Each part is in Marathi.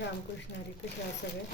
रामकृष्णारी कशा आहात सगळे.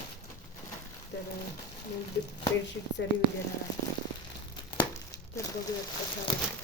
तर मी बेडशीटचा रिव्ह्यू देणार आहे. तर बघूयात कसा आहे.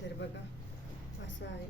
तर बघा असं आहे.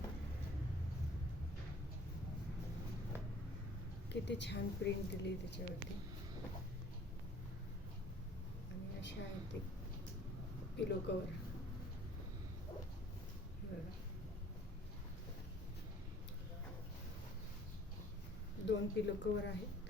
किती छान प्रिंट दिली त्याच्यावरती. आणि असे आहे ते पिलो कवर. बघा 2 पिलो कवर आहेत.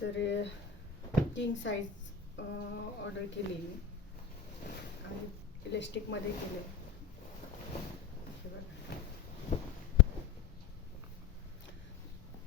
तर किंग साईज ऑर्डर केली मी आणि इलास्टिकमध्ये केले.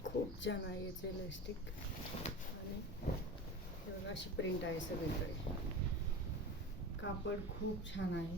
खूप छान आहे याचं इलास्टिक. आणि अशी प्रिंट आहे सगळीकडे. कापड खूप छान आहे,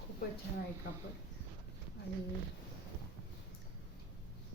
खूपच छान आहे कापड. आणि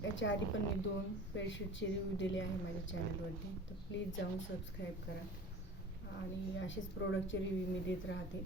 याच्या आधी पण मी 2 बेडशीटचे रिव्ह्यू दिले आहे माझ्या चॅनलवरती. तर प्लीज जाऊन सबस्क्राईब करा आणि असेच प्रोडक्टचे रिव्ह्यू मी देत राहते.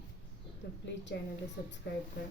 तर प्लीज चॅनलला सबस्क्राईब करा.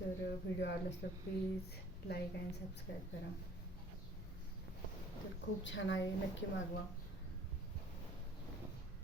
तर व्हिडिओ आवडल्यास तर प्लीज लाईक आणि सबस्क्राईब करा. तर खूप छान आहे, नक्की मागवा.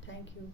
थँक्यू.